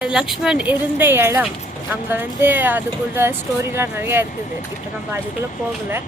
லக்ஷ்மண் இருந்த இடம் அங்கே அதுக்குள்ள ஸ்டோரிலாம் நிறையா இருக்குது. இப்போ நம்ம அதுக்குள்ளே போகலை,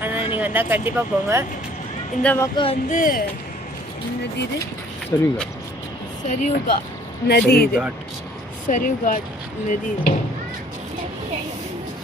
ஆனால் நீங்கள் வந்தால் கண்டிப்பாக போங்க. இந்த பக்கம் நதி இது சரியுகா நதி, இது சரியுகாட் நதி.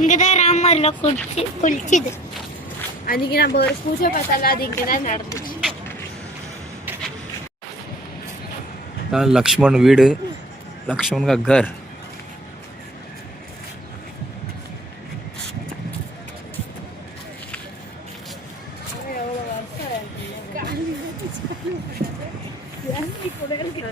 இங்கே தான் ராமர்ல குளிச்சுது. அன்றைக்கி நம்ம ஒரு பூஜை பார்த்தாலும் அது இங்கே தான் நடந்துச்சு. लक्ष्मण वीड, लक्ष्मण का घर.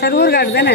சர்வர் காடு தானே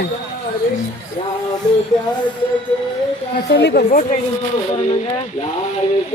சொல்லி இப்போ போட் ரைடிங் போக போறோம்.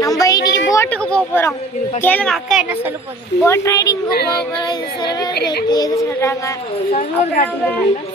நம்ம இன்னைக்கு போட்டுக்கு போக போறோம். கேளுங்க அக்கா என்ன சொல்ல போகுது. போட் ரைடிங் போக போறோம். இது எது சொல்றாங்க?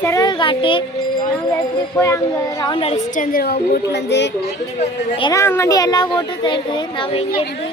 சர்வர் காட்டு. நாங்க எப்படி போய் அங்க ரவுண்ட் அடிச்சுட்டு வந்துடுவோம் போட்ல இருந்து. ஏன்னா அங்காண்டி எல்லா போட்டும் தெரியுது. நாம இங்க இருந்து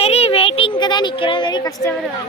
வெரி வெயிட்டிங்க்கு தான் நிக்கிறோம். வெரி கஷ்டப்படுறோம்.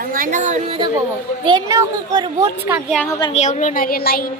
அங்க அந்த கவனமா தான் போவோம். வேணா உங்களுக்கு ஒரு போட்ஸ் காட்டுறாங்க பாருங்க, எவ்வளவு நிறைய லைன்.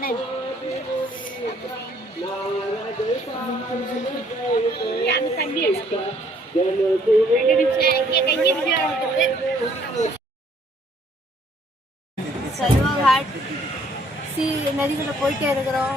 சர்வகாட் நதிக்குள்ள போயிட்டே இருக்கிறோம்.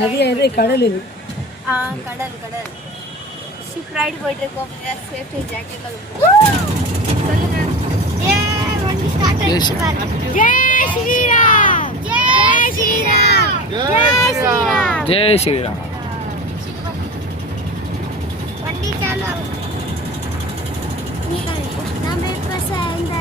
நதி கடல் இது. கடல் கடல் ஷிப் ரைடு போயிட்டு இருக்கோம். சேஃப்டி ஜாக்கெட் சொல்லுங்க. ஜெய் ஸ்ரீராம், ஜெய் ஸ்ரீராம், ஜெய் ஸ்ரீராம், जय श्री राम. வண்டி சாலு. நம்ம இப்ப இந்த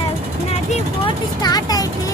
நதி போட் ஸ்டார்ட் ஆயிட்டு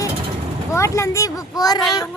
போட்ல இருந்து இப்ப போறோம்.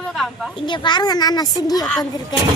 இங்க பாருங்க, நான் நசுங்கி உட்கார்ந்திருக்கேன்.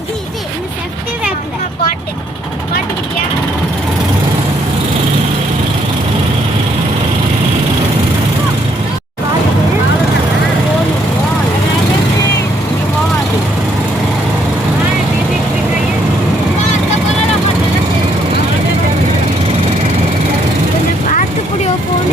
இது இந்த சேஃப்டி பேக்ல பாட்டு பாட்டுக்கிட்டியா?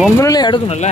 உங்களே எடுக்கணும்ல.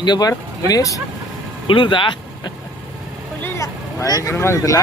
இங்க பாரு முனீஷ், குளிர்தா? பயங்கரமா இருக்குதுல்ல.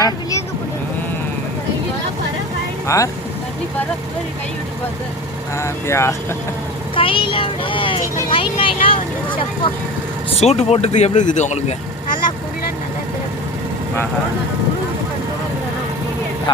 சூட்டு போட்டதுக்கு எப்படி இருக்குது உங்களுக்கு?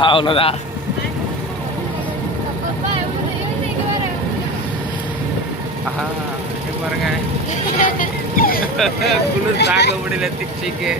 அவ்வளோதான். பாருங்க, குளிர் தாங்க முடியல திச்சிக்கு.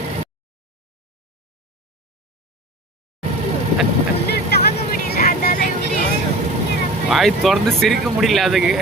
வாய் திறந்து சிரிக்க முடியல அதுக்கு.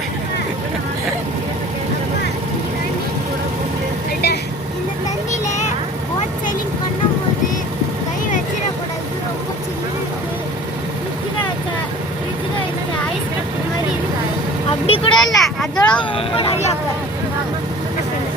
அப்படி கூட இல்ல, அதோட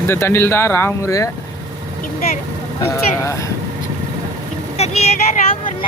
இந்த தண்ணியில் தான் ராமர் இந்த தண்ணியில தான் ராமர்ல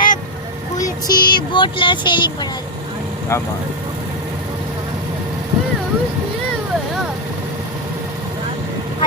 குளிச்சு போட்ல சேலிங் பண்ணாரு. ஆமா,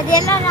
அதெல்லாம்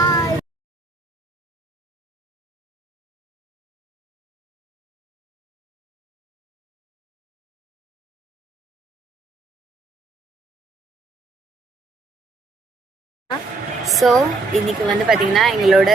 ஸோ இன்றைக்கி பார்த்திங்கன்னா எங்களோட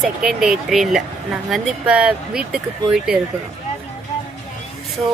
செகண்ட் டே ட்ரெயினில் நாங்கள் இப்போ வீட்டுக்கு போயிட்டு இருக்கோம். ஸோ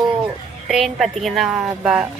ட்ரெயின் பார்த்திங்கன்னா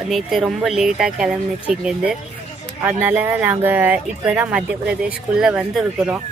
நேற்று ரொம்ப லேட்டாக கிளம்புனுச்சு இங்கேருந்து. அதனால நாங்கள் இப்போ தான் மத்திய பிரதேஷ்குள்ளே வந்துருக்குறோம்.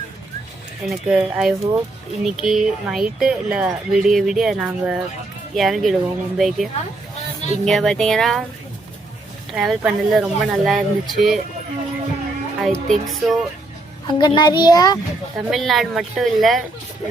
எனக்கு ஐ ஹோப் இன்றைக்கி நைட்டு இல்லை விடிய நாங்கள் இறங்கிடுவோம் மும்பைக்கு. இங்கே பார்த்திங்கன்னா ட்ராவல் பண்ணதில் ரொம்ப நல்லா இருந்துச்சு. ஐ திங்க் ஸோ அங்க நிறைய தமிழ்நாடு மட்டும் இல்லை,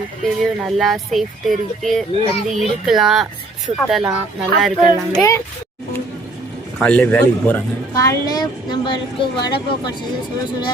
இப்பயும் நல்லா சேஃப்டி இருக்கு, வந்து இருக்கலாம், சுத்தலாம், நல்லா இருக்கு எல்லாமே. காலையில வேலைக்கு போறாங்க. காலைல நம்மளுக்கு வடை போக்கடிச்சது சுட சுட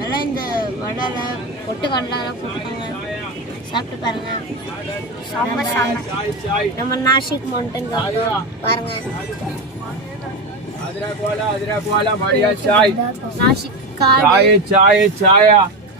நல்லா. இந்த வடையில பொட்டுக்கடலாம் போட்டுக்காங்க, சாப்பிட்டு பாருங்க. நம்ம நாசிக் மவுண்டன் பாருங்க.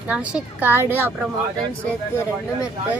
நாசிக் காடு அப்புறம் மவுண்டன் சேர்த்து ரெண்டுமே இருக்கு.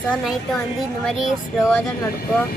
ஸோ நைட்டு வந்து இந்த மாதிரி ஸ்லோவாக தான் நடக்கும்,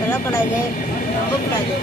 சொல்லக்கூடாது, நம்பக்கூடாது.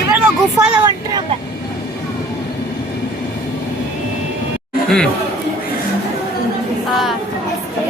இவங்க குஃபால வந்துட்டாங்க.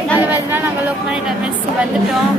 நாங்கள் லோக்மானிய டெர்மினஸ் வந்துட்டோம்.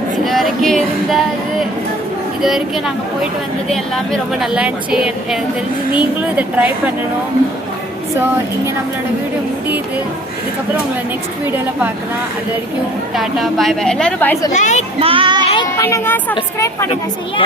இது வரைக்கும் நாங்கள் போயிட்டு வந்தது எல்லாமே ரொம்ப நல்லா இருந்துச்சு. எனக்கு தெரிஞ்சு நீங்களும் இதை ட்ரை பண்ணணும். ஸோ இங்கே நம்மளோட வீடியோ முடியுது. இதுக்கப்புறம் உங்களை நெக்ஸ்ட் வீடியோவில் பார்க்கலாம். அது வரைக்கும் டாட்டா, பாய் பாய். எல்லாரும் பாய் சொல்லுங்க. லைக் பண்ணுங்க, சப்ஸ்கிரைப் பண்ணுங்க. சரியா?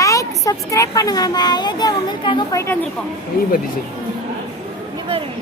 லைக் சப்ஸ்கிரைப் பண்ணுங்க. நம்ம அயோத்தியா உங்களுக்காக போயிட்டு வந்திருக்கோம்.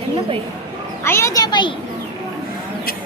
என்ன பை? அயோத்தியா பை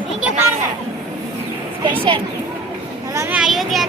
நீங்க பாருங்க, ஸ்பெஷல் எல்லாமே அயோத்தியா.